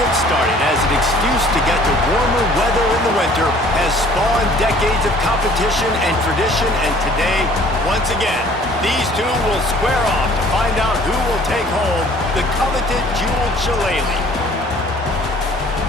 get started, as an excuse to get to warmer weather in the winter has spawned decades of competition and tradition, and today, once again, these two will square off to find out who will take home the coveted jeweled shillelagh.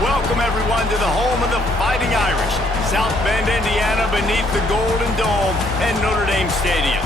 Welcome, everyone, to the home of the Fighting Irish, South Bend, Indiana, beneath the Golden Dome and Notre Dame Stadium.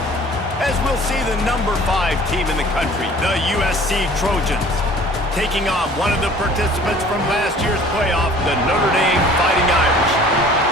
As we'll see the number 5 team in the country, the USC Trojans, taking on one of the participants from last year's playoff, the Notre Dame Fighting Irish.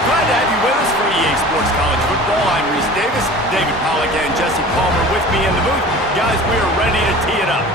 Glad to have you with us for EA Sports College Football. I'm Reese Davis, David Pollack and Jesse Palmer with me in the booth. Guys, we are ready to tee it up.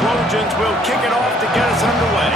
Trojans will kick it off to get us underway.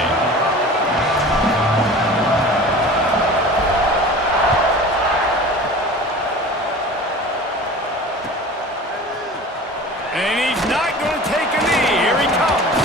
And he's not going to take a knee. Here he comes.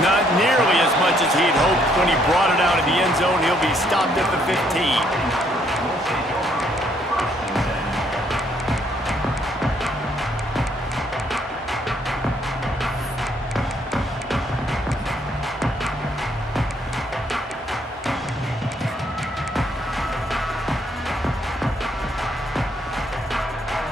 Not nearly as much as he'd hoped when he brought it out of the end zone. He'll be stopped at the 15.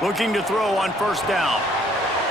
Looking to throw on first down.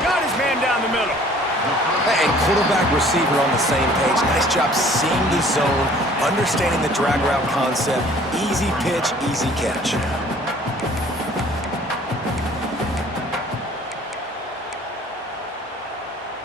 Got his man down the middle. And quarterback, receiver on the same page. Nice job seeing the zone, understanding the drag route concept. Easy pitch, easy catch.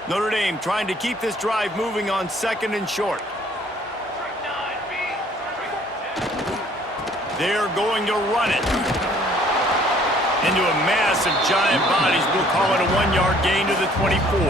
Notre Dame trying to keep this drive moving on 2nd and short. They're going to run it into a mass of giant bodies. We'll call it a 1-yard gain to the 24.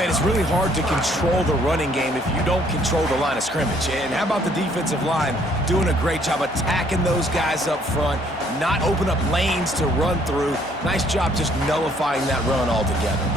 Man, it's really hard to control the running game if you don't control the line of scrimmage. And how about the defensive line doing a great job attacking those guys up front, not open up lanes to run through. Nice job just nullifying that run altogether.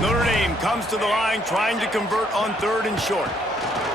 Notre Dame comes to the line trying to convert on 3rd and short.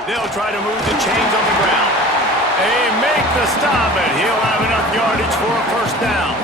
They'll try to move the chains on the ground. They make the stop, and he'll have enough yardage for a first down.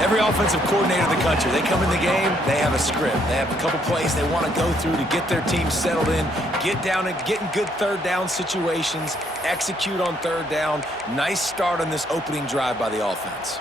Every offensive coordinator in the country, they come in the game, they have a script. They have a couple plays they want to go through to get their team settled in, get down and get in good third down situations, execute on 3rd down. Nice start on this opening drive by the offense.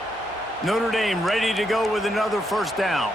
Notre Dame ready to go with another first down.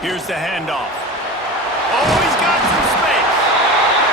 Here's the handoff. Oh, he's got some space.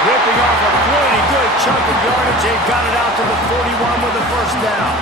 Ripping off a pretty good chunk of yardage. They've got it out to the 41 with a first down.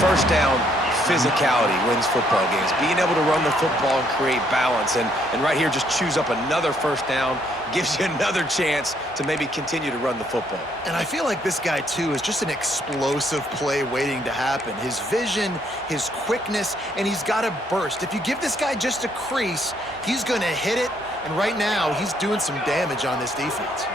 First down, physicality wins football games. Being able to run the football and create balance. And right here, just choose up another first down. Gives you another chance to maybe continue to run the football. And I feel like this guy, too, is just an explosive play waiting to happen. His vision, his quickness, and he's got a burst. If you give this guy just a crease, he's going to hit it. And right now, he's doing some damage on this defense.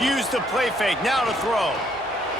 Used the play fake, now to throw.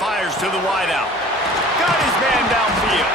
Fires to the wideout. Got his man downfield.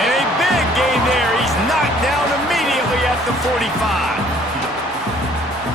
And a big gain there. He's knocked down immediately at the 45.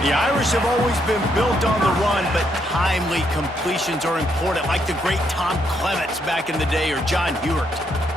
The Irish have always been built on the run, but timely completions are important, like the great Tom Clements back in the day, or John Hewart.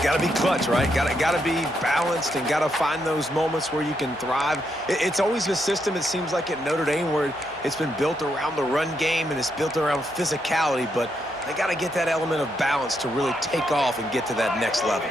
Got to be clutch, right? Got to be balanced and got to find those moments where you can thrive. It's always a system, it seems like, at Notre Dame where it's been built around the run game and it's built around physicality, but they got to get that element of balance to really take off and get to that next level.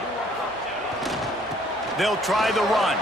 They'll try the run.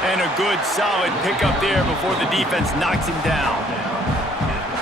And a good, solid pickup there before the defense knocks him down.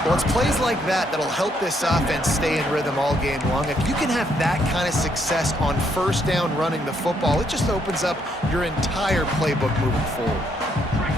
Well, it's plays like that that'll help this offense stay in rhythm all game long. If you can have that kind of success on first down running the football, it just opens up your entire playbook moving forward.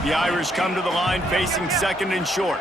The Irish come to the line facing second and short.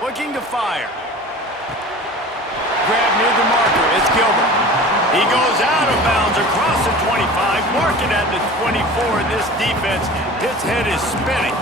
Looking to fire. Grab near the marker. It's Gilbert. He goes out of bounds across the 25, marking at the 24. This defense, his head is spinning.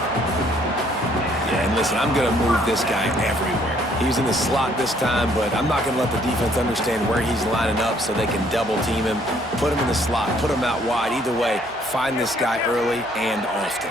Yeah, and listen, I'm going to move this guy everywhere. He's in the slot this time, but I'm not going to let the defense understand where he's lining up so they can double team him, put him in the slot, put him out wide. Either way, find this guy early and often.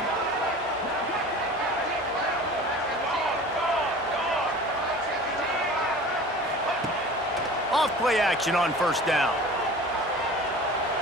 Off play action on first down.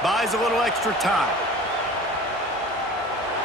Buys a little extra time.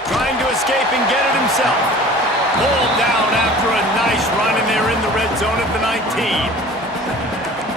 Trying to escape and get it himself. Pulled down after a nice run, and they're in the red zone at the 19.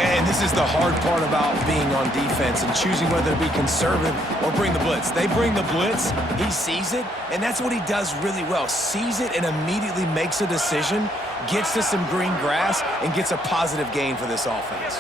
And this is the hard part about being on defense and choosing whether to be conservative or bring the blitz. They bring the blitz, he sees it, and that's what he does really well. Sees it and immediately makes a decision, gets to some green grass, and gets a positive gain for this offense.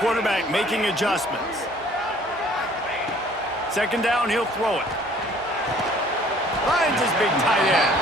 Quarterback making adjustments. Second down, he'll throw it. Finds his big tight end.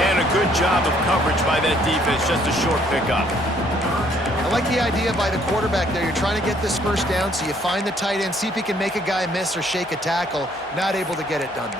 And a good job of coverage by that defense, just a short pickup. I like the idea by the quarterback there. You're trying to get this first down, so you find the tight end, see if he can make a guy miss or shake a tackle. Not able to get it done.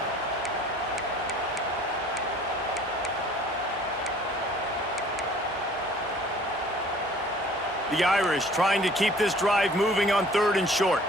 The Irish trying to keep this drive moving on third and short.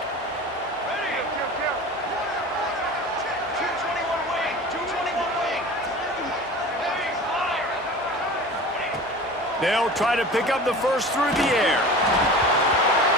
They'll try to pick up the first through the air.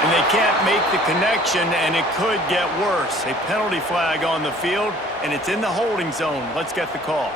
And they can't make the connection, and it could get worse. A penalty flag on the field, and it's in the holding zone. Let's get the call.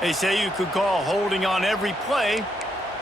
They say you could call holding on every play.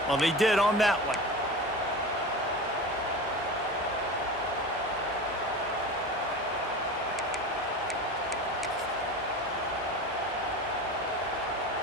Well, they did on that one.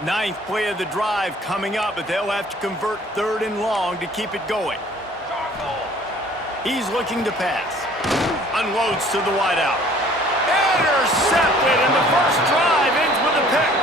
Ninth play of the drive coming up, but they'll have to convert third and long to keep it going. He's looking to pass. Unloads to the wideout. Intercepted, and the first drive ends with a pick.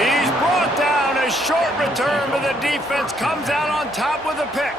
He's brought down. A short return, but the defense comes out on top with a pick.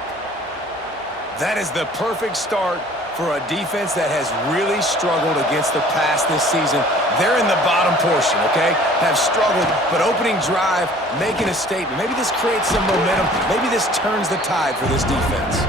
That is the perfect start for a defense that has really struggled against the pass this season. They're in the bottom portion, okay? Have struggled, but opening drive, making a statement. Maybe this creates some momentum. Maybe this turns the tide for this defense.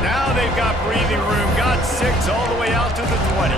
Now they've got breathing room. Got 6 all the way out to the 20.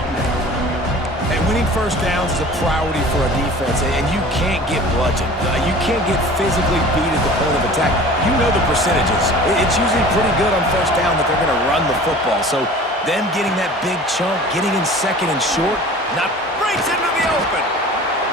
And winning first downs is a priority for a defense, and you can't get bludgeoned. You can't get physically beat at the point of attack. You know the percentages. It's usually pretty good on first down that they're going to run the football. So them getting that big chunk, getting in second and short, not breaks into the open.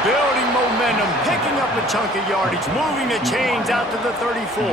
Building momentum, picking up a chunk of yardage, moving the chains out to the 34.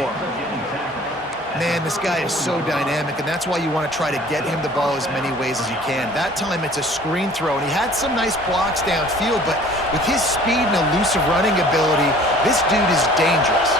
Man, this guy is so dynamic, and that's why you want to try to get him the ball as many ways as you can. That time, it's a screen throw, and he had some nice blocks downfield, but with his speed and elusive running ability, this dude is dangerous.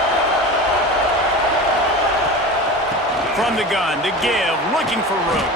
From the gun, to give, looking for room.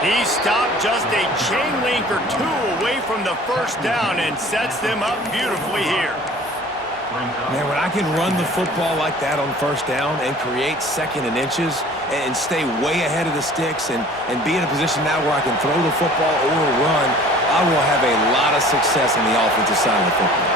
He stopped just a chain link or two away from the first down and sets them up beautifully here. Man, when I can run the football like that on first down and create second and inches and stay way ahead of the sticks and be in a position now where I can throw the football or run, I will have a lot of success on the offensive side of the football.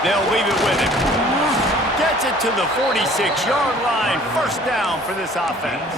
They'll leave it with him. Gets it to the 46-yard line. First down for this offense.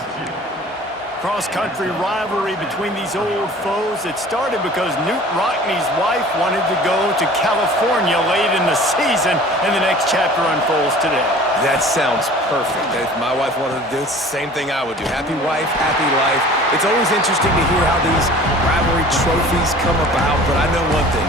Cross-country rivalry between these old foes. It started because Newt Rockne's wife wanted to go to California late in the season, and the next chapter unfolds today. That sounds perfect. If my wife wanted to do it, it's the same thing I would do. Happy wife, happy life. It's always interesting to hear how these rivalry trophies come about, but I know one thing.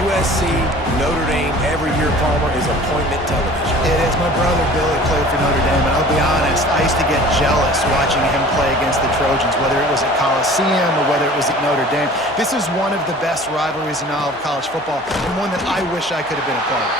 USC, Notre Dame, every year, Palmer, is appointment television. It is. My brother Billy played for Notre Dame, and I'll be honest, I used to get jealous watching him play against the Trojans, whether it was at Coliseum or whether it was at Notre Dame. This is one of the best rivalries in all of college football, and one that I wish I could have been a part of.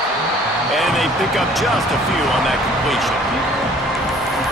And they pick up just a few on that completion.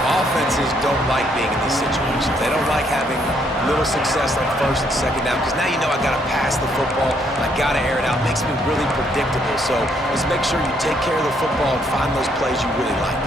Offenses don't like being in these situations. They don't like having little success on first and second down because now you know I got to pass the football. I got to air it out. It makes me really predictable. So let's make sure you take care of the football and find those plays you really like.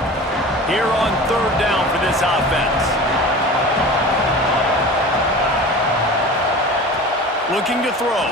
Here on third down for this offense. Looking to throw.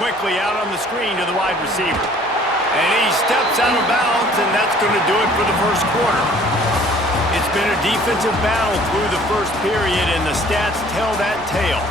Quickly out on the screen to the wide receiver. And he steps out of bounds, and that's going to do it for the first quarter. It's been a defensive battle through the first period, and the stats tell that tale.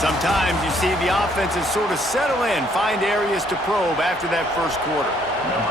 Sometimes you see the offenses sort of settle in, find areas to probe after that first quarter.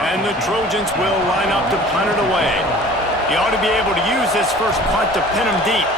And the Trojans will line up to punt it away. He ought to be able to use this first punt to pin him deep.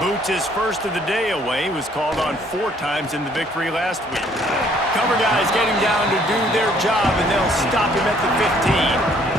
Boots' first of the day away was called on 4 times in the victory last week. Cover guys getting down to do their job, and they'll stop him at the 15.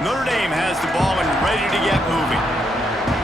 Notre Dame has the ball and ready to get moving.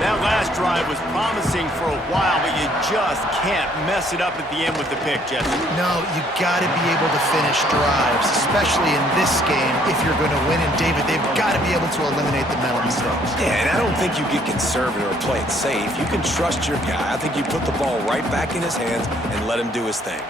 That last drive was promising for a while, but you just can't mess it up at the end with the pick, Jesse. No, you got to be able to finish drives, especially in this game if you're going to win. And David, they've got to be able to eliminate the mental mistakes. Yeah, and I don't think you get conservative or play it safe. You can trust your guy. I think you put the ball right back in his hands and let him do his thing.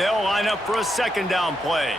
They'll line up for a second down play.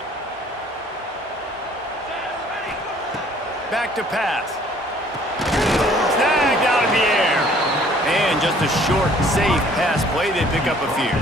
Back to pass. Snagged out of the air. And just a short, safe pass play. They pick up a few.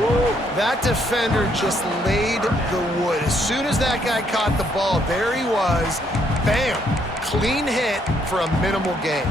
Woo. That defender just laid the wood. As soon as that guy caught the ball, there he was. Bam! Clean hit for a minimal gain.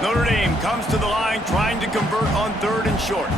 Notre Dame comes to the line trying to convert on 3rd and short.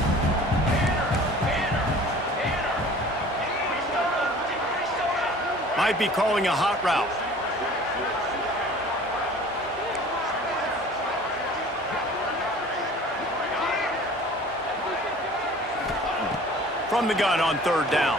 Might be calling a hot route. From the gun on 3rd down.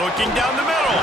Looking down the middle.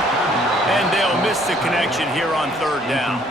And they'll miss the connection here on 3rd down.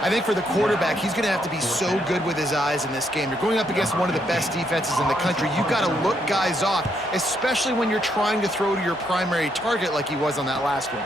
I think for the quarterback, he's going to have to be so good with his eyes in this game. You're going up against one of the best defenses in the country. You've got to look guys off, especially when you're trying to throw to your primary target like he was on that last one.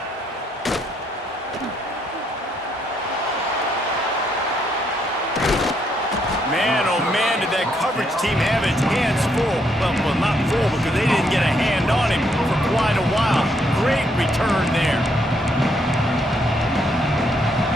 Man, oh man, did that coverage team have its hands full. Well, not full because they didn't get a hand on him for quite a while. Great return there.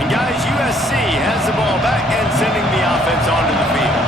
And guys, USC has the ball back and sending the offense onto the field.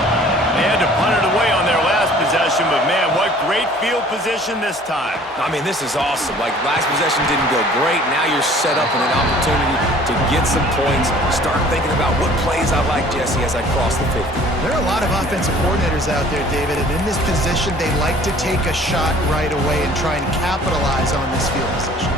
They had to punt it away on their last possession, but man, what great field position this time. I mean, this is awesome. Like, last possession didn't go great. Now you're set up in an opportunity to get some points. Start thinking about what plays I like, Jesse, as I cross the 50. There are a lot of offensive coordinators out there, David, and in this position, they like to take a shot right away and try and capitalize on this field position.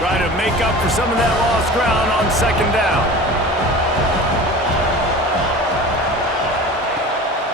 Try to make up for some of that lost ground on 2nd down.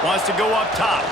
Wants to go up top.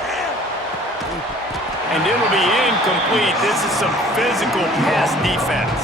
And it'll be incomplete. This is some physical pass defense.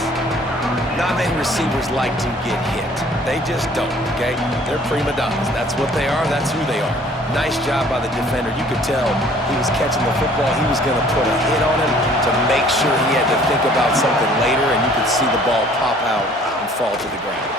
Not many receivers like to get hit. They just don't, okay? They're prima donnas. That's what they are. That's who they are. Nice job by the defender. You could tell he was catching the football. He was going to put a hit on him to make sure he had to think about something later, and you could see the ball pop out and fall to the ground.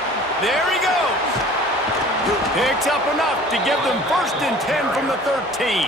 There he goes. Picks up enough to give them 1st and 10 from the 13.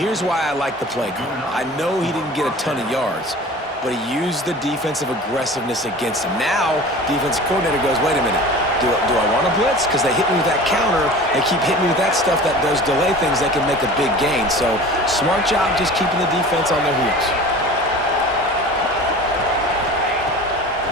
Here's why I like the play call. I know he didn't get a ton of yards, but he used the defensive aggressiveness against him. Now, defensive coordinator goes, wait a minute. Do I want to blitz? Because they hit me with that counter. They keep hitting me with that stuff that does delay things. They can make a big gain. So, smart job just keeping the defense on their heels.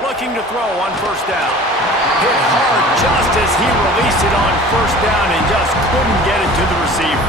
Looking to throw on 1st down. Hit hard just as he released it on 1st down and just couldn't get it to the receiver.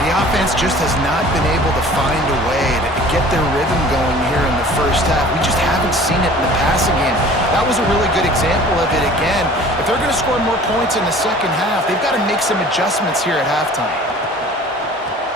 The offense just has not been able to find a way to get their rhythm going here in the first half. We just haven't seen it in the passing game. That was a really good example of it again. If they're going to score more points in the second half, they've got to make some adjustments here at halftime.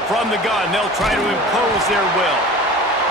From the gun, they'll try to impose their will.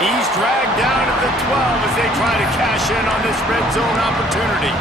He's dragged down at the 12 as they try to cash in on this red zone opportunity.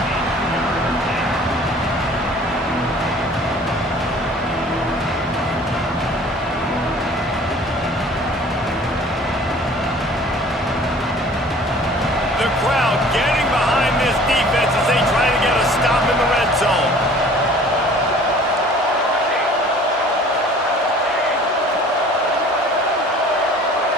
The crowd getting behind this defense as they try to get a stop in the red zone.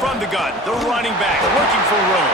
From the gun, the running back looking for room.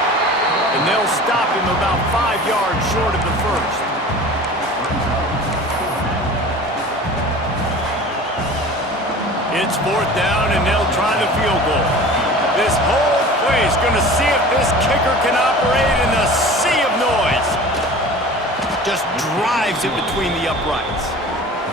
And they'll stop him about 5 yards short of the first. It's fourth down, and they'll try the field goal. This whole play is going to see if this kicker can operate in the sea of noise. Just drives it between the uprights.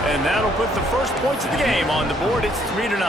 And that'll put the first points of the game on the board. It's 3-0.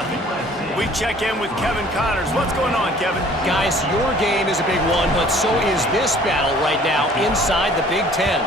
We check in with Kevin Connors. What's going on, Kevin? Guys, your game is a big one, but so is this battle right now inside the Big Ten.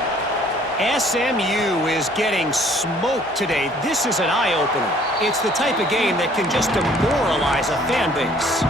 SMU is getting smoked today. This is an eye-opener. It's the type of game that can just demoralize a fan base.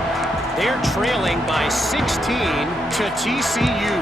They're trailing by 16 to TCU.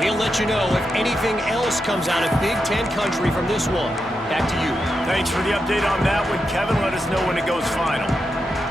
We'll let you know if anything else comes out of Big Ten country from this one. Back to you. Thanks for the update on that one, Kevin. Let us know when it goes final.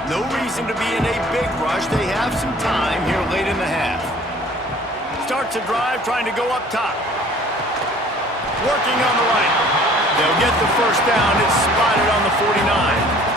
No reason to be in a big rush. They have some time here late in the half. Starts a drive trying to go up top. Working on the right. They'll get the first down. It's spotted on the 49.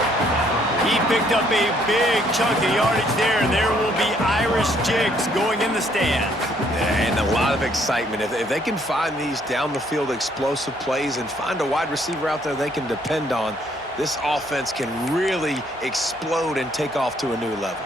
He picked up a big chunk of yardage there, and there will be Irish jigs going in the stands. And a lot of excitement. If they can find these down-the-field explosive plays and find a wide receiver out there they can depend on, this offense can really explode and take off to a new level.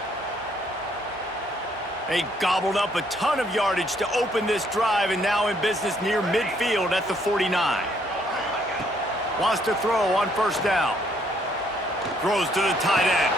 They gobbled up a ton of yardage to open this drive, and now in business near midfield at the 49. Wants to throw on first down. Throws to the tight end.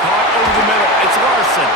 Caught over the middle. It's Larson.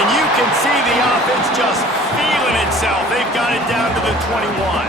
And you can see the offense just feeling itself. They've got it down to the 21.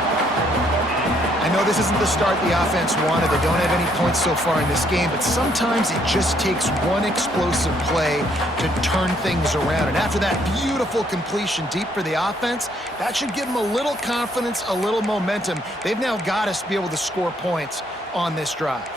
I know this isn't the start the offense wanted. They don't have any points so far in this game, but sometimes it just takes one explosive play to turn things around. And after that beautiful completion deep for the offense, that should give them a little confidence, a little momentum. They've now got to be able to score points on this drive.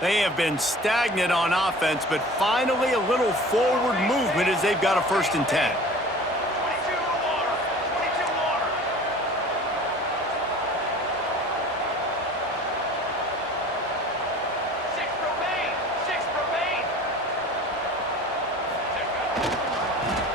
They have been stagnant on offense, but finally a little forward movement as they've got a 1st and 10.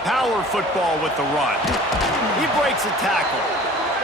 Power football with the run. He breaks a tackle.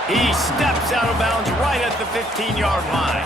He steps out of bounds right at the 15-yard line.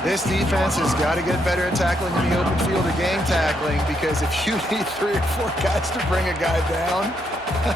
This defense has got to get better at tackling in the open field or gang tackling, because if you need 3 or 4 guys to bring a guy down,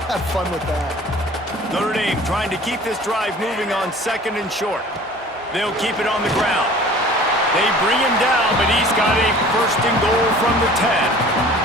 have fun with that. Notre Dame trying to keep this drive moving on 2nd and short. They'll keep it on the ground. They bring him down, but he's got a 1st and goal from the 10.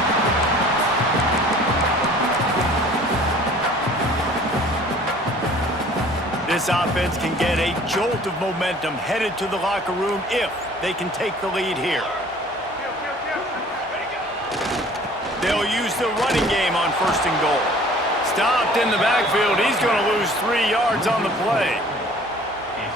This offense can get a jolt of momentum headed to the locker room if they can take the lead here. They'll use the running game on 1st and goal. Stopped in the backfield. He's going to lose 3 yards on the play.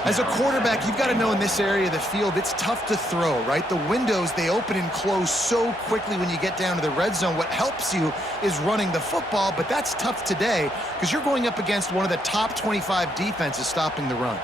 As a quarterback, you've got to know in this area of the field, it's tough to throw, right? The windows, they open and close so quickly when you get down to the red zone. What helps you is running the football, but that's tough today because you're going up against one of the top 25 defenses stopping the run.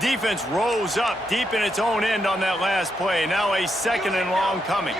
Defense rose up deep in its own end on that last play. Now a 2nd and long coming.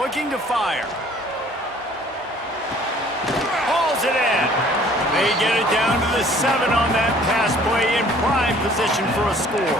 Looking to fire. Hauls it in. They get it down to the 7 on that pass play, in prime position for a score.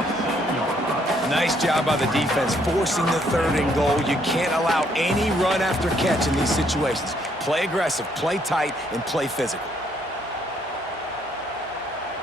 Nice job by the defense, forcing the 3rd and goal. You can't allow any run after catch in these situations. Play aggressive, play tight, and play physical.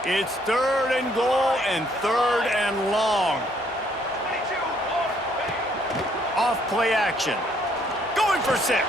It's 3rd and goal and 3rd and long. Off play action. Going for 6. Touchdown,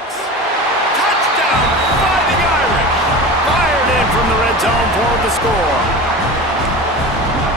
Fighting Irish. Fired in from the red zone for the score.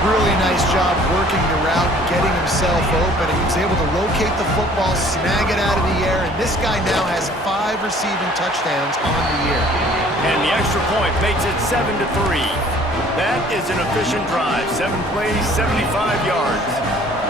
Really nice job working the route, getting himself open, and he was able to locate the football, snag it out of the air, and this guy now has 5 receiving touchdowns on the year. And the extra point makes it 7-3. That is an efficient drive. 7 plays, 75 yards.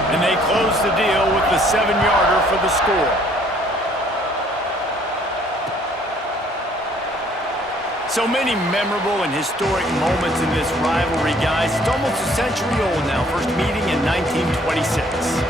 And they close the deal with the 7-yarder for the score. So many memorable and historic moments in this rivalry, guys. It's almost a century old now. First meeting in 1926.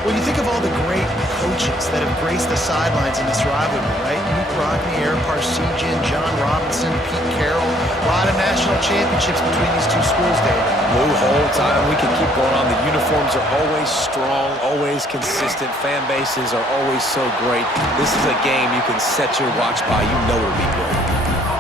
When you think of all the great coaches that have graced the sidelines in this rivalry, right? Luke Rockne, Aaron Parseghian, John Robinson, Pete Carroll. A lot of national championships between these two schools, Dave. The whole time we can keep going on. The uniforms are always strong, always consistent. Fan bases are always so great. This is a game you can set your watch by. You know it'll be great.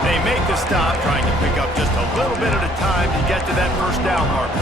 They make the stop, trying to pick up just a little bit at a time to get to that first down marker.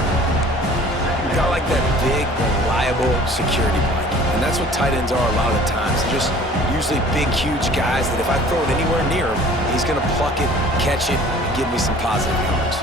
You got like that big, reliable security blanket. And that's what tight ends are a lot of the times. They're just usually big, huge guys that if I throw it anywhere near him, he's going to pluck it, catch it, and give me some positive yards.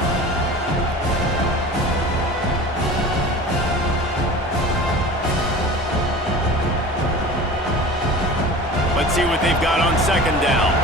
Let's see what they've got on 2nd down.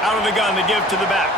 Out of the gun to give to the back.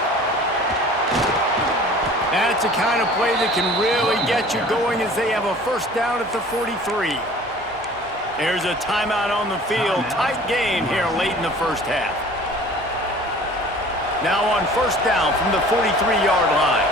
That's the kind of play that can really get you going as they have a first down at the 43. There's a timeout on the field. Tight game here late in the first half. Now on first down from the 43-yard line.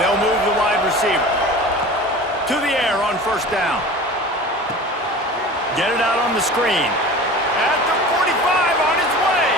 They'll move the wide receiver. To the air on first down. Get it out on the screen. At the 45 on its way.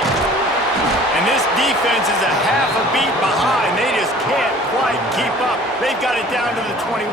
And this defense is a half a beat behind. They just can't quite keep up. They've got it down to the 21.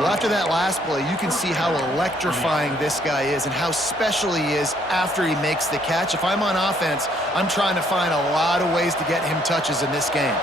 Well, after that last play, you can see how electrifying this guy is and how special he is after he makes the catch. If I'm on offense, I'm trying to find a lot of ways to get him touches in this game.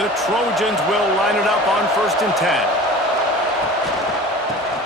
The Trojans will line it up on 1st and 10.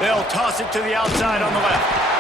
They'll toss it to the outside on the left.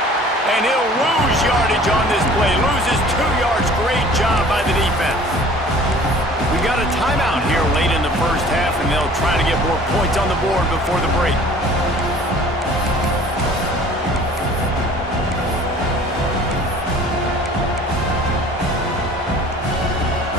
And he'll lose yardage on this play. Loses 2 yards. Great job by the defense. We've got a timeout here late in the first half, and they'll try to get more points on the board before the break.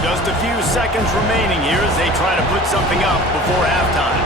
Just a few seconds remaining here as they try to put something up before halftime.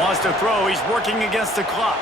Wants to throw. He's working against the clock.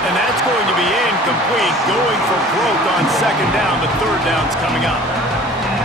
And that's going to be incomplete. Going for broke on 2nd down, but 3rd down's coming up.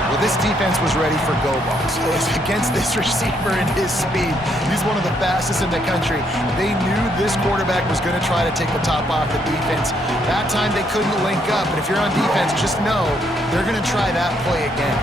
Well, this defense was ready for go balls. Against this receiver and his speed, he's one of the fastest in the country. They knew this quarterback was going to try to take the top off the defense. That time they couldn't link up, but if you're on defense, just know they're going to try that play again.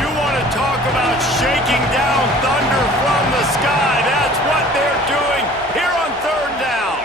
You want to talk about shaking down thunder from the sky. That's what they're doing here on 3rd down.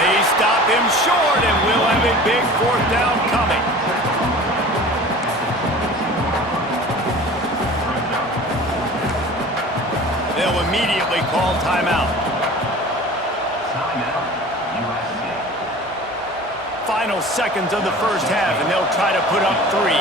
They stop him short, and we'll have a big 4th down coming. They'll immediately call timeout. Final seconds of the first half, and they'll try to put up 3.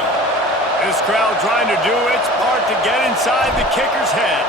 This crowd trying to do its part to get inside the kicker's head.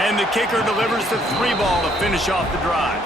And the kicker delivers the 3 ball to finish off the drive.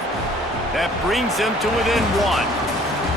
That brings them to within 1.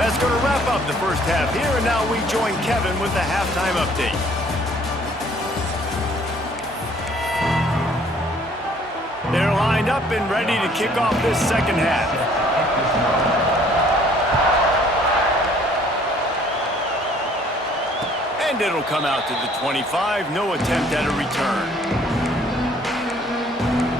That's going to wrap up the first half here, and now we join Kevin with the halftime update. They're lined up and ready to kick off this second half. And it'll come out to the 25. No attempt at a return.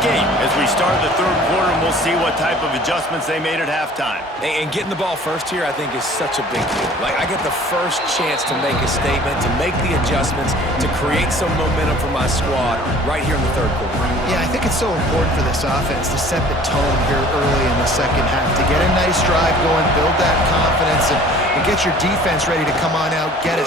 game as we start the third quarter, and we'll see what type of adjustments they made at halftime. And getting the ball first here, I think, is such a big deal. Like, I get the first chance to make a statement, to make the adjustments, to create some momentum for my squad right here in the third quarter. Yeah, I think it's so important for this offense to set the tone here early in the second half, to get a nice drive going, build that confidence, and get your defense ready to come on out, get a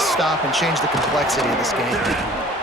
stop, and change the complexity of this game.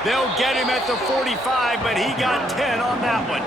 They'll get him at the 45, but he got 10 on that one.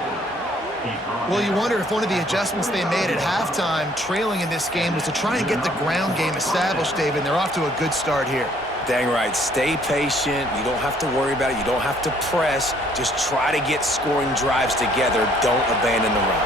Well, you wonder if one of the adjustments they made at halftime, trailing in this game, was to try and get the ground game established, David, and they're off to a good start here. Dang right. Stay patient. You don't have to worry about it. You don't have to press. Just try to get scoring drives together. Don't abandon the run.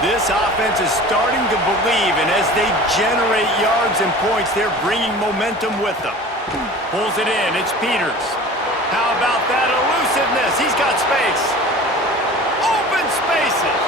This offense is starting to believe, and as they generate yards and points, they're bringing momentum with them. Pulls it in. It's Peters. How about that elusiveness? He's got space. Open spaces.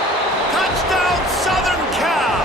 Touchdown, Southern Cal.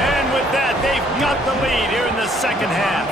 And with that, they've got the lead here in the second half.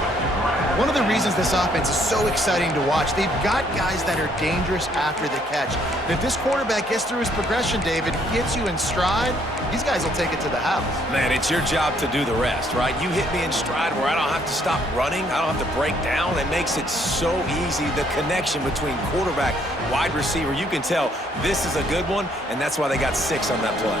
One of the reasons this offense is so exciting to watch, they've got guys that are dangerous after the catch. And if this quarterback gets through his progression, David, hits you in stride, these guys will take it to the house. Man, it's your job to do the rest, right? You hit me in stride where I don't have to stop running. I don't have to break down. It makes it so easy. The connection between quarterback, wide receiver, you can tell this is a good one, and that's why they got 6 on that play.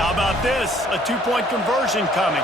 How about this? A 2-point conversion coming.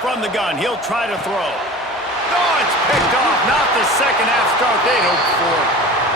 From the gun, he'll try to throw. Oh, it's picked off. Not the second half start they'd hoped for.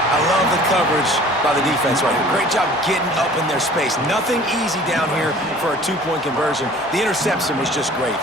I love the coverage by the defense right here. Great job getting up in their space. Nothing easy down here for a 2-point conversion. The interception was just great.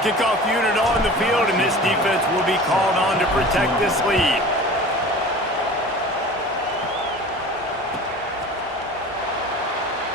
Kickoff unit on the field, and this defense will be called on to protect this lead.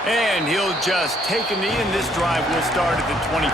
And he'll just take a knee, and this drive will start at the 25.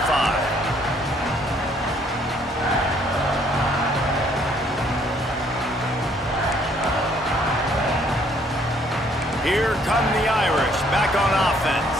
Here come the Irish, back on offense.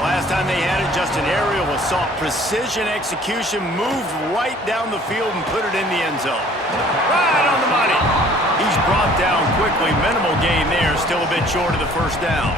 Last time they had it, just an aerial assault. Precision execution, moved right down the field and put it in the end zone. Right on the money. He's brought down quickly. Minimal gain there, still a bit short of the first down.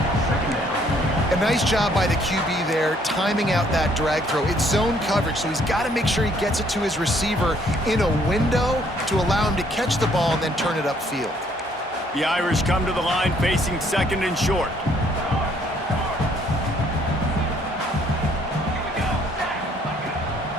A nice job by the QB there, timing out that drag throw. It's zone coverage, so he's got to make sure he gets it to his receiver in a window to allow him to catch the ball and then turn it upfield. The Irish come to the line facing second and short.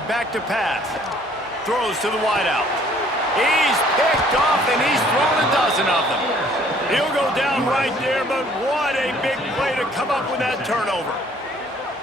Back to pass. Throws to the wideout. He's picked off, and he's thrown a dozen of them. He'll go down right there, but what a big play to come up with that turnover.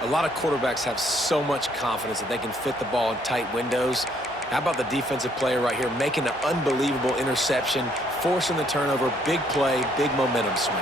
A lot of quarterbacks have so much confidence that they can fit the ball in tight windows. How about the defensive player right here making an unbelievable interception, forcing the turnover, big play, big momentum swing.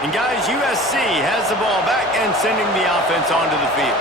And guys, USC has the ball back and sending the offense onto the field.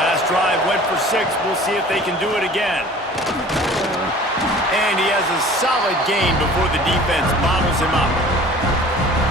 Last drive went for 6. We'll see if they can do it again. And he has a solid gain before the defense bottles him up.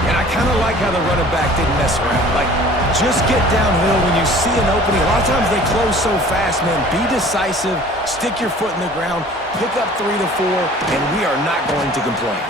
And I kind of like how the running back didn't mess around. Like, just get downhill when you see an opening. A lot of times they close so fast, man. Be decisive, stick your foot in the ground, pick up 3 to 4, and we are not going to complain.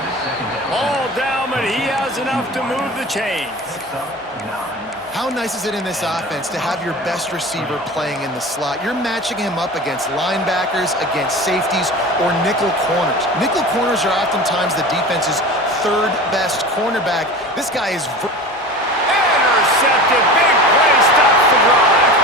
All down, but he has enough to move the chains. How nice is it in this offense to have your best receiver playing in the slot? You're matching him up against linebackers, against safeties, or nickel corners. Nickel corners are oftentimes the defense's third best cornerback. This guy is intercepted. Big play, stops the drive.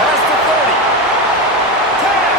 That's the 30. 10.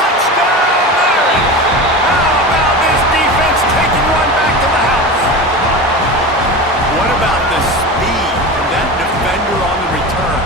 Touchdown, Irish. How about this defense taking one back to the house? What about the speed from that defender on the return?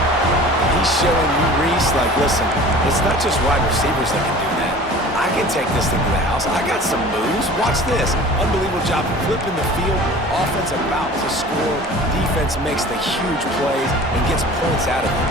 He's showing you, Reese, like, listen, it's not just wide receivers that can do that. I can take this thing to the house. I got some moves. Watch this. Unbelievable job flipping the field. Offense about to score. Defense makes the huge plays and gets points out of it.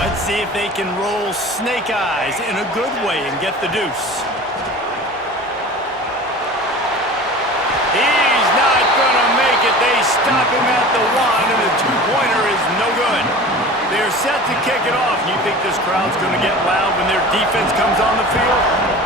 Let's see if they can roll snake eyes in a good way and get the deuce. He's not going to make it. They stop him at the 1, and the 2-pointer is no good. They're set to kick it off. You think this crowd's going to get loud when their defense comes on the field?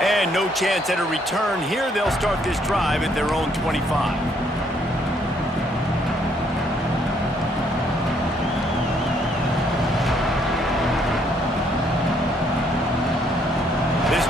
And no chance at a return here. They'll start this drive at their own 25.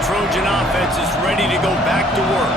Trojan offense is ready to go back to work.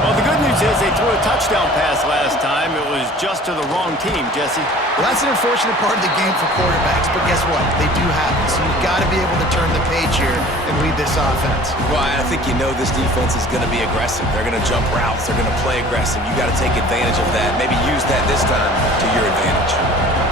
Well, the good news is they threw a touchdown pass last time. It was just to the wrong team, Jesse. Well, that's an unfortunate part of the game for quarterbacks, but guess what? They do happen, so you've got to be able to turn the page here and lead this offense. Well, I think you know this defense is going to be aggressive. They're going to jump routes. They're going to play aggressive. You got to take advantage of that. Maybe use that this time to your advantage.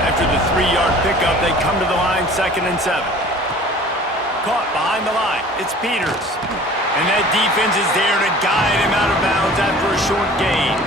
After the 3-yard pickup, they come to the line, 2nd and 7. Caught behind the line. It's Peters. And that defense is there to guide him out of bounds after a short gain.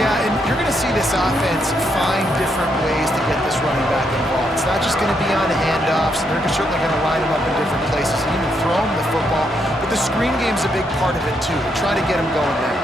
Yeah, and you're going to see this offense find different ways to get this running back involved. It's not just going to be on handoffs. They're certainly going to line him up in different places and even throw him the football. But the screen game's a big part of it, too. Try to get him going there.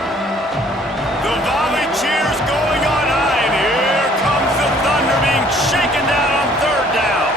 The volley cheers going on high, and here comes the Thunder being shaken down on 3rd down.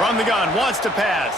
From the gun, wants to pass.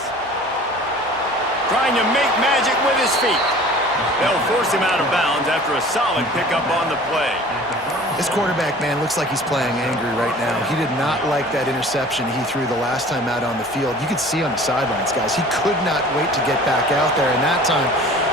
Trying to make magic with his feet. They'll force him out of bounds after a solid pickup on the play. This quarterback, man, looks like he's playing angry right now. He did not like that interception he threw the last time out on the field. You could see on the sidelines, guys, he could not wait to get back out there. And that time,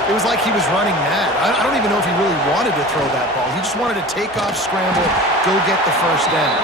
it was like he was running mad. I don't even know if he really wanted to throw that ball. He just wanted to take off, scramble, go get the first down.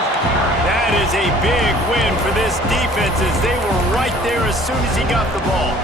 That is a big win for this defense as they were right there as soon as he got the ball.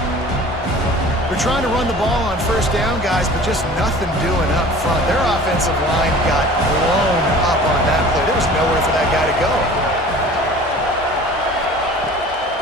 They're trying to run the ball on 1st down, guys, but just nothing doing up front. Their offensive line got blown up on that play. There was nowhere for that guy to go.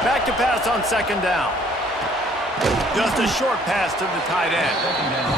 Back to pass on 2nd down. Just a short pass to the tight end.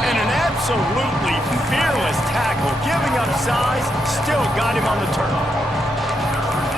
And an absolutely fearless tackle, giving up size, still got him on the turf.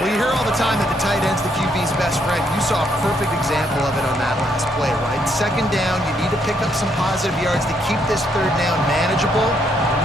Well, you hear all the time that the tight end's the QB's best friend. You saw a perfect example of it on that last play, right? 2nd down, you need to pick up some positive yards to keep this 3rd down manageable.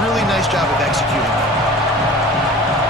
Really nice job of executing.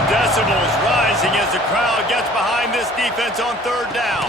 Decibels rising as the crowd gets behind this defense on 3rd down.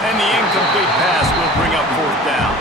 And the incomplete pass will bring up 4th down.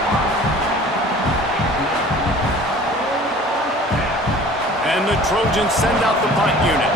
And the Trojans send out the punt unit.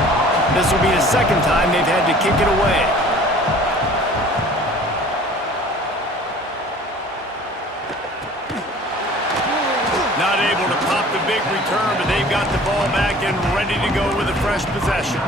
This will be the 2nd time they've had to kick it away. Not able to pop the big return, but they've got the ball back and ready to go with a fresh possession.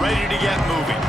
Ready to get moving.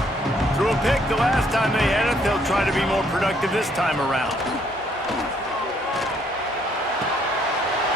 Threw a pick the last time they had it. They'll try to be more productive this time around.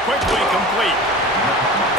Quickly complete.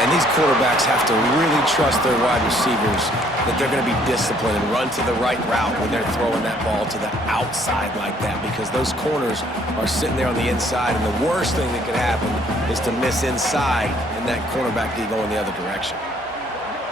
And these quarterbacks have to really trust their wide receivers that they're going to be disciplined and run to the right route when they're throwing that ball to the outside like that, because those corners are sitting there on the inside, and the worst thing that could happen is to miss inside and that cornerback be going the other direction.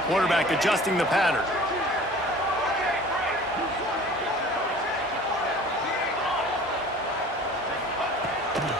Quarterback adjusting the pattern.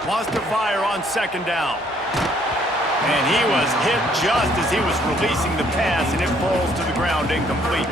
Wants to fire on 2nd down. And he was hit just as he was releasing the pass, and it falls to the ground incomplete.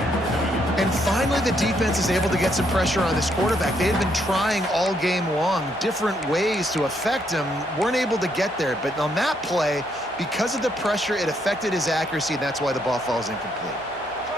And finally, the defense is able to get some pressure on this quarterback. They had been trying all game long different ways to affect him, weren't able to get there. But on that play, because of the pressure, it affected his accuracy, and that's why the ball falls incomplete.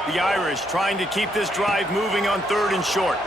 The Irish trying to keep this drive moving on 3rd and short.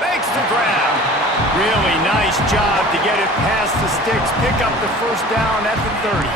Makes the grab. Really nice job to get it past the sticks, pick up the 1st down at the 30.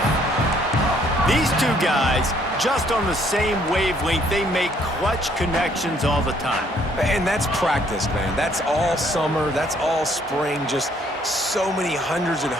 These two guys, just on the same wavelength, they make clutch connections all the time. And that's practice, man. That's all summer. That's all spring. Just so many hundreds and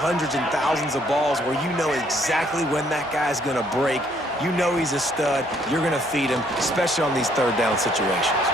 thousands of balls where you know exactly when that guy's going to break. You know he's a stud. You're going to feed him, especially on these 3rd down situations.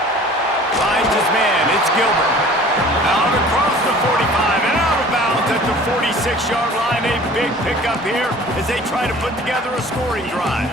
Finds his man. It's Gilbert. Out across the 45 and out of bounds at the 46-yard line. A big pickup here as they try to put together a scoring drive.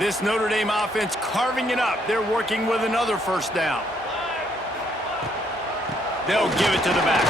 This Notre Dame offense carving it up. They're working with another first down. They'll give it to the back.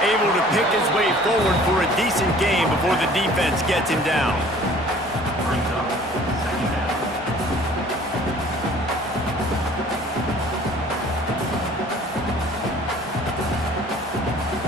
Able to pick his way forward for a decent gain before the defense gets him down.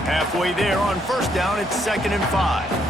Halfway there on first down, it's 2nd and 5.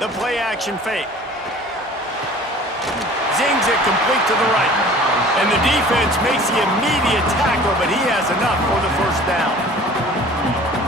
The play action fake. Zings it complete to the right. And the defense makes the immediate tackle, but he has enough for the first down.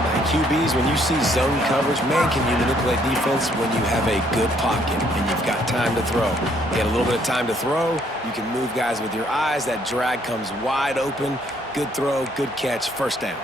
Now, QBs, when you see zone coverage, man, can you manipulate defense when you have a good pocket and you've got time to throw. You get a little bit of time to throw, you can move guys with your eyes, that drag comes wide open. Good throw, good catch, first down.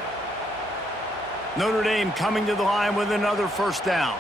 Notre Dame coming to the line with another first down.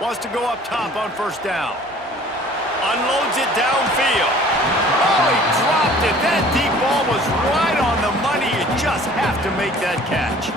Wants to go up top on first down. Unloads it downfield. Oh, he dropped it. That deep ball was right on the money. You just have to make that catch.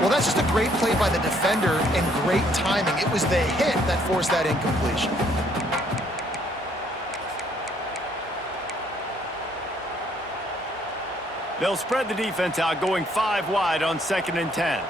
Well, that's just a great play by the defender and great timing. It was the hit that forced that incompletion. They'll spread the defense out, going 5 wide on 2nd and 10.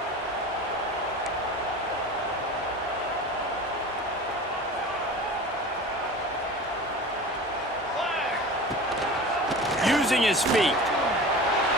Using his feet.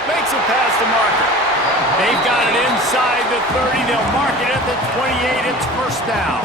Makes it past the marker. They've got it inside the 30. They'll mark it at the 28. It's first down.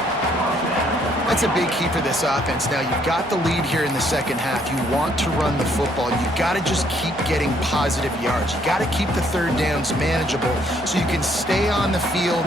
That's a big key for this offense. Now, you've got the lead here in the second half. You want to run the football. You've got to just keep getting positive yards. You've got to keep the third downs manageable so you can stay on the field,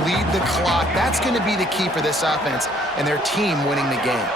bleed the clock. That's going to be the key for this offense and their team winning the game.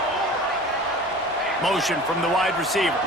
Motion from the wide receiver.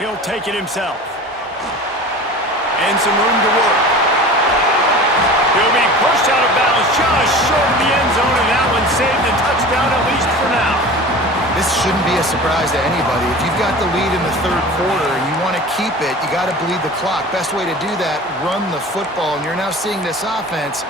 He'll take it himself. And some room to work. He'll be pushed out of bounds just short of the end zone, and that one saved a touchdown at least for now. This shouldn't be a surprise to anybody. If you've got the lead in the third quarter and you want to keep it, you got to bleed the clock. Best way to do that, run the football. And you're now seeing this offense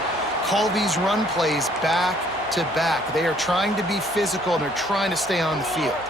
call these run plays back to back. They are trying to be physical, and they're trying to stay on the field.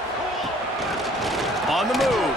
On the move.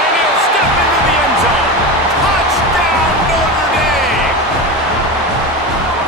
And he'll step into the end zone. Touchdown, Notre Dame!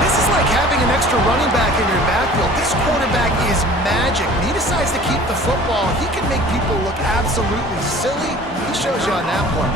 This is like having an extra running back in your backfield. This quarterback is magic. When he decides to keep the football, he can make people look absolutely silly. He shows you on that play.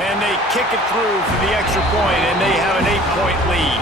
And they kick it through for the extra point, and they have an 8-point lead.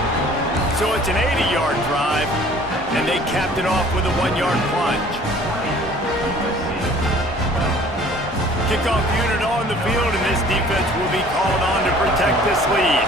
So it's an 80-yard drive, and they capped it off with a 1-yard plunge. Kickoff unit on the field, and this defense will be called on to protect this lead.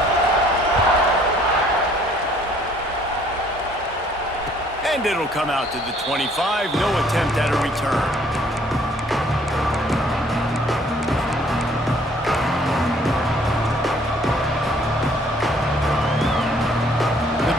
And it'll come out to the 25. No attempt at a return.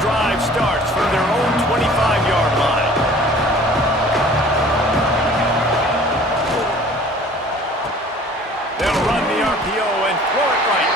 Drive starts from their own 25-yard line. They'll run the RPO and throw it right.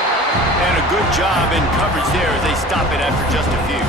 And a good job in coverage there as they stop it after just a few.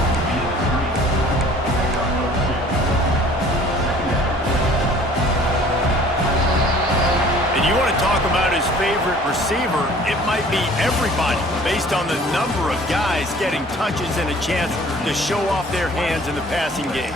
And you want to talk about his favorite receiver, it might be everybody based on the number of guys getting touches and a chance to show off their hands in the passing game.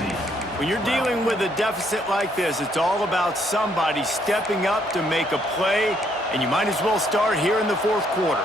When you're dealing with a deficit like this, it's all about somebody stepping up to make a play, and you might as well start here in the fourth quarter.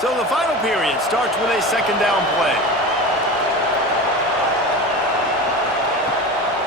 So the final period starts with a second down play.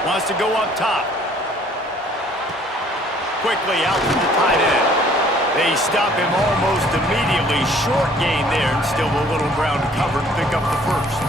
Wants to go up top. Quickly out to the tight end. They stop him almost immediately. Short gain there, and still a little ground covered to pick up the first.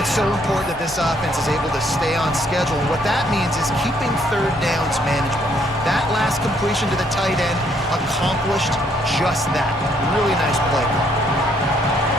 It's so important that this offense is able to stay on schedule. And what that means is keeping third downs manageable. That last completion to the tight end accomplished just that. Really nice play.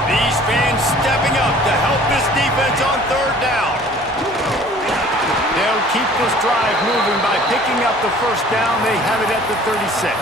These fans stepping up to help this defense on third down. They'll keep this drive moving by picking up the first down. They have it at the 36.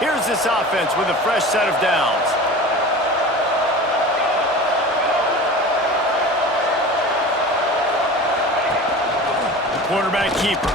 Here's this offense with a fresh set of downs. Quarterback keeper.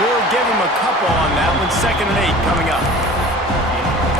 We'll give him a couple on that one. 2nd and 8 coming up.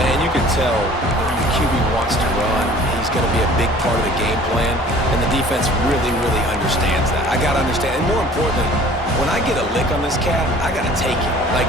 And you can tell the QB wants to run. He's going to be a big part of the game plan, and the defense really, really understands that. I got to understand, and more importantly, when I get a lick on this cat, I got to take it. Like,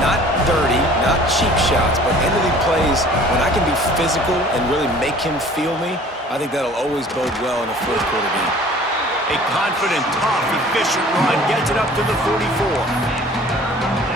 not dirty, not cheap shots, but end-of-the plays, when I can be physical and really make him feel me, I think that'll always bode well in a fourth quarter game. A confident, tough, efficient run gets it up to the 44.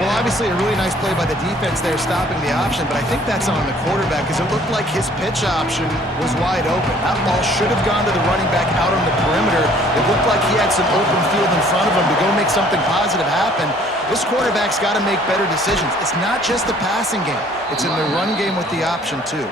Well, obviously a really nice play by the defense there stopping the option, but I think that's on the quarterback because it looked like his pitch option was wide open. That ball should have gone to the running back out on the perimeter. It looked like he had some open field in front of him to go make something positive happen. This quarterback's got to make better decisions. It's not just the passing game. It's in the run game with the option, too.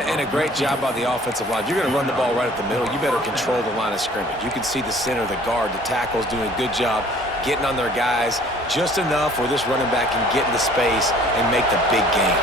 And a great job by the offensive line. You're going to run the ball right at the middle. You better control the line of scrimmage. You can see the center, the guard, the tackle's doing a good job getting on their guys just enough where this running back can get into space and make the big game.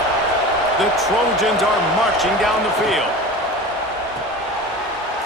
The Trojans are marching down the field.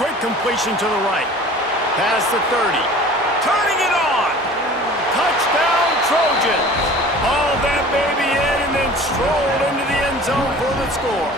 Quick completion to the right. Past the 30. Turning it on. Touchdown, Trojans. Haul that baby in and then strolled into the end zone for the score.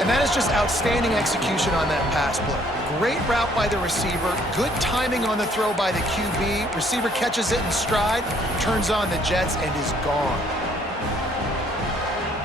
And that is just outstanding execution on that pass play. Great route by the receiver, good timing on the throw by the QB. Receiver catches it in stride, turns on the jets, and is gone.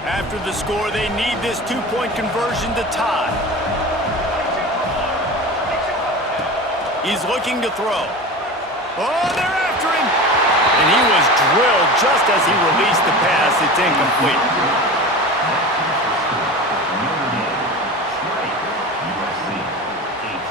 After the score, they need this two-point conversion to tie. He's looking to throw. Oh, they're after him! And he was drilled just as he released the pass. It's incomplete.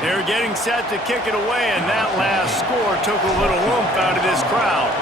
They're getting set to kick it away, and that last score took a little oomph out of this crowd.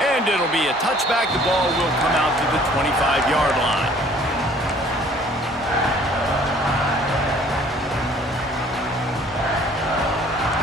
And it'll be a touchback. The ball will come out to the 25-yard line.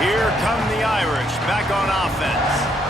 Here come the Irish back on offense.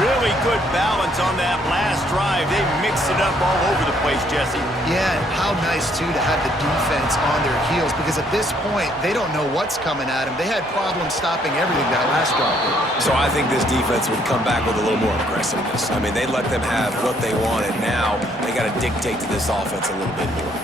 Really good balance on that last drive. They mixed it up all over the place, Jesse. Yeah, and how nice, too, to have the defense on their heels because at this point, they don't know what's coming at them. They had problems stopping everything that last drive. So I think this defense would come back with a little more aggressiveness. I mean, they let them have what they wanted. Now they got to dictate to this offense a little bit more.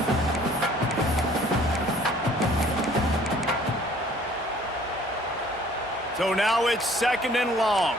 So now it's 2nd and long.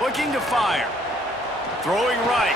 Looking to fire. Throwing right.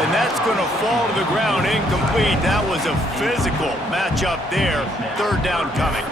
And that's going to fall to the ground incomplete. That was a physical matchup there. 3rd down coming.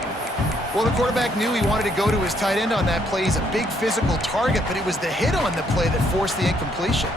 Well, the quarterback knew he wanted to go to his tight end on that play. He's a big physical target, but it was the hit on the play that forced the incompletion.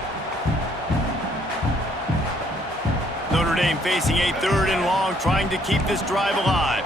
Notre Dame facing a 3rd and long, trying to keep this drive alive.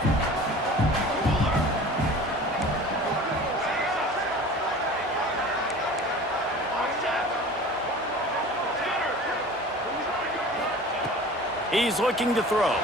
He's looking to throw. And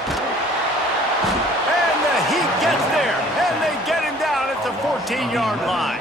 the heat gets there, and they get him down at the 14-yard line.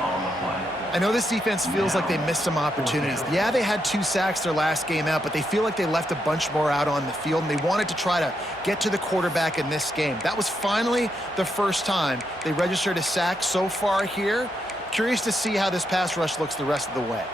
I know this defense feels like they missed some opportunities. Yeah, they had 2 sacks their last game out, but they feel like they left a bunch more out on the field, and they wanted to try to get to the quarterback in this game. That was finally the first time they registered a sack so far here. Curious to see how this pass rush looks the rest of the way.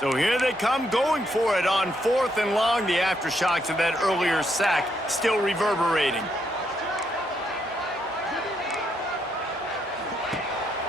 So here they come going for it on 4th and long. The aftershocks of that earlier sack still reverberating.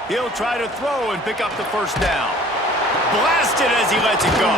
He'll try to throw and pick up the first down. Blasted as he lets it go.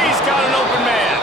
He's got an open man.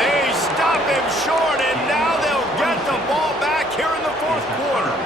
They stop him short, and now they'll get the ball back here in the 4th quarter.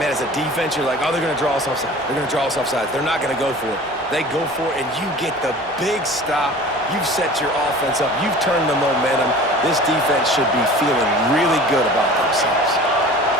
Man, as a a defense, you're like, oh, they're going to draw us offside. They're going to draw us offside. They're not going to go for it. They go for it, and you get the big stop. You've set your offense up. You've turned the momentum. This defense should be feeling really good about themselves.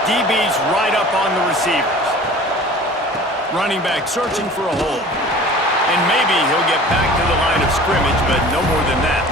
DB's right up on the receivers. Running back searching for a hole. And maybe he'll get back to the line of scrimmage, but no more than that.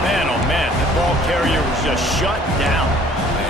Man, oh man, the ball carrier was just shut down.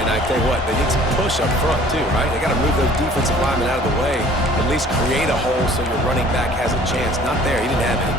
And I tell you what, they need some push up front too, right? They got to move those defensive linemen out of the way, at least create a hole so your running back has a chance. Not there, he didn't have any.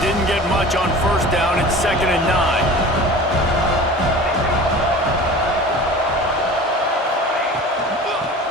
Didn't get much on first down. It's 2nd and 9.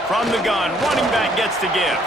From the gun, running back gets to give.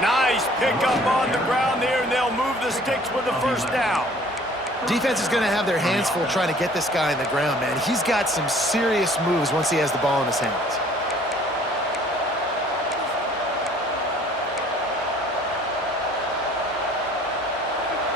Nice pickup on the ground there, and they'll move the sticks with the first down. Defense is going to have their hands full trying to get this guy in the ground, man. He's got some serious moves once he has the ball in his hands.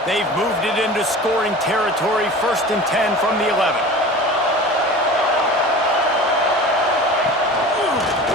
They've moved it into scoring territory, 1st and 10 from the 11.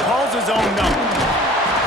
Calls his own number.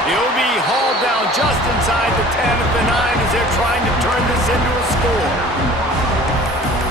He'll be hauled down just inside the 10 of the 9 as they're trying to turn this into a score.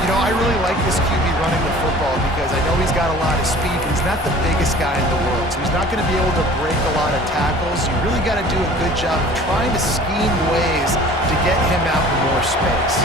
You know, I really like this QB running the football because I know he's got a lot of speed, but he's not the biggest guy in the world. So he's not going to be able to break a lot of tackles. You really got to do a good job of trying to scheme ways to get him out in more space.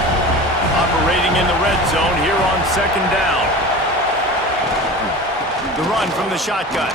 Operating in the red zone here on 2nd down. The run from the shotgun.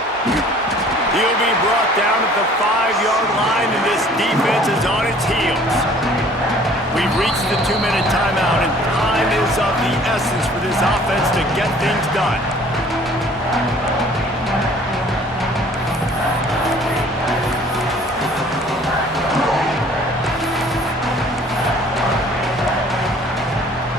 He'll be brought down at the 5-yard line, and this defense is on its heels. We've reached the 2-minute timeout, and time is of the essence for this offense to get things done.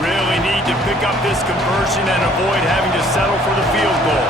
Really need to pick up this conversion and avoid having to settle for the field goal.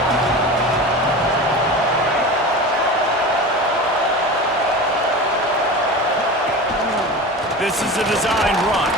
This is a design run.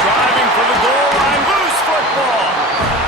Striving for the goal line. Loose football.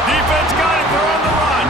Defense got it. They're on the run.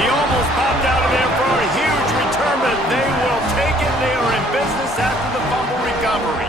He almost popped out of there for a huge return, but they will take it. They are in business after the fumble recovery.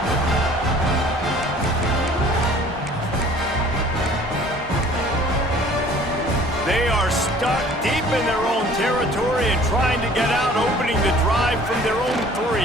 They are stuck deep in their own territory and trying to get out, opening the drive from their own 3.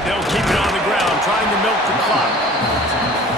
They'll keep it on the ground, trying to milk the clock.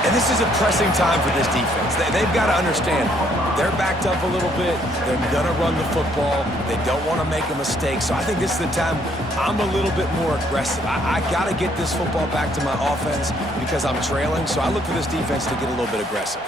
And this is a pressing time for this defense. They've got to understand, they're backed up a little bit. They're going to run the football. They don't want to make a mistake. So I think this is the time I'm a little bit more aggressive. I got to get this football back to my offense because I'm trailing. So I look for this defense to get a little bit aggressive.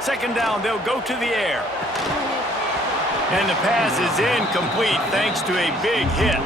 Second down, they'll go to the air. And the pass is incomplete thanks to a big hit.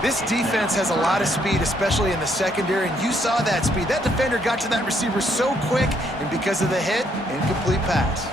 This defense has a lot of speed, especially in the secondary, and you saw that speed. That defender got to that receiver so quick, and because of the hit, incomplete pass.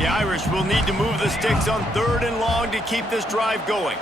The Irish will need to move the sticks on 3rd and long to keep this drive going.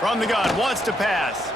From the gun, wants to pass.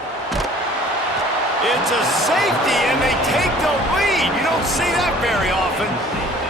It's a safety, and they take the lead. You don't see that very often.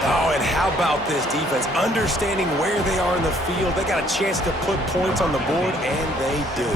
Oh, and how about this defense? Understanding where they are in the field. They got a chance to put points on the board, and they do.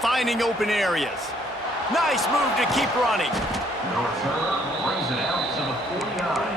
Finding open areas. Nice move to keep running. The return brings it out to the 49,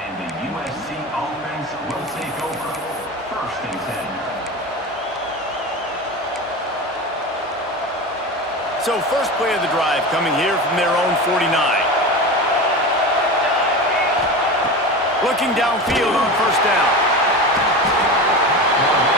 and the USC offense will take over. 1st and 10. So first play of the drive coming here from their own 49. Looking downfield on 1st down.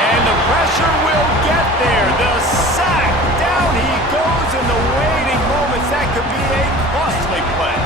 And the pressure will get there. The sack. Down he goes in the waiting moments. That could be a costly play.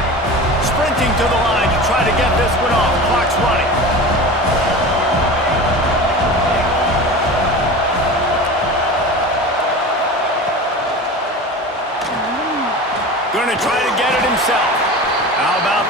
Sprinting to the line to try to get this one off. Clock's running.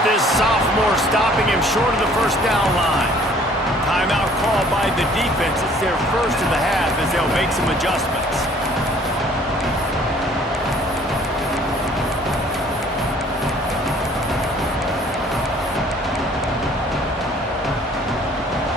this sophomore stopping him short of the first down line. Timeout called by the defense. It's their first of the half as they'll make some adjustments.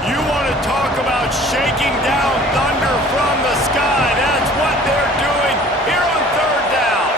You want to talk about shaking down thunder from the sky. That's what they're doing here on third down.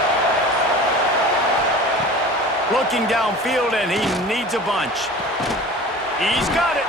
Looking downfield, and he needs a bunch. He's got it.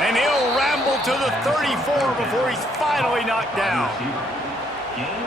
And he'll ramble to the 34 before he's finally knocked down.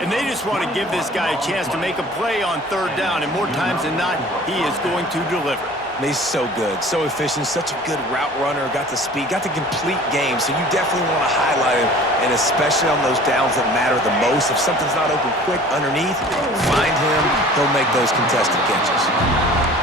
And they just want to give this guy a chance to make a play on third down, and more times than not, he is going to deliver. He's so good, so efficient, such a good route runner, got the speed, got the complete game, so you definitely want to highlight him, and especially on those downs that matter the most. If something's not open quick underneath, find him, he'll make those contested catches.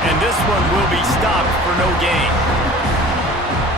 And this one will be stopped for no gain.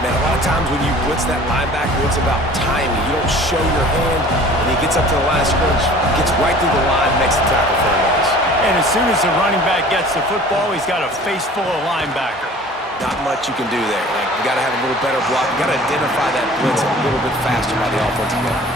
Man, a lot of times when you blitz that linebacker, it's about timing. You don't show your hand, and he gets up to the line of scrimmage, gets right through the line, makes the tackle for a loss. And as soon as the running back gets the football, he's got a face full of linebacker. Not much you can do there. Like, you got to have a little better block. You got to identify that blitz a little bit faster by the offensive line.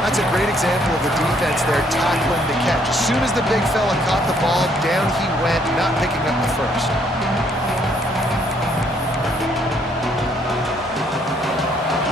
That's a great example of the defense there tackling the catch. As soon as the big fella caught the ball, down he went, not picking up the first.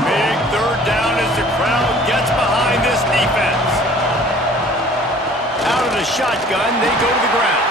Big third down as the crowd gets behind this defense. Out of the shotgun, they go to the ground.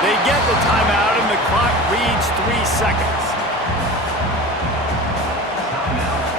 They get the timeout, and the clock reads 3 seconds.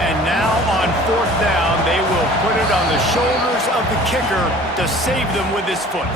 And now on fourth down, they will put it on the shoulders of the kicker to save them with his foot.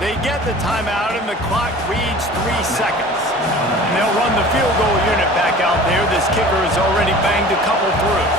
They get the timeout, and the clock reads 3 seconds. And they'll run the field goal unit back out there. This kicker has already banged a couple through.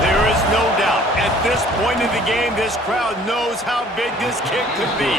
There is no doubt, at this point in the game, this crowd knows how big this kick could be.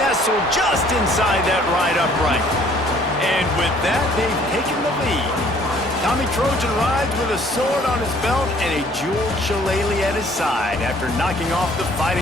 Nestled just inside that right upright. And with that, they've taken the lead. Tommy Trojan rides with a sword on his belt and a jeweled shillelagh at his side after knocking off the fighting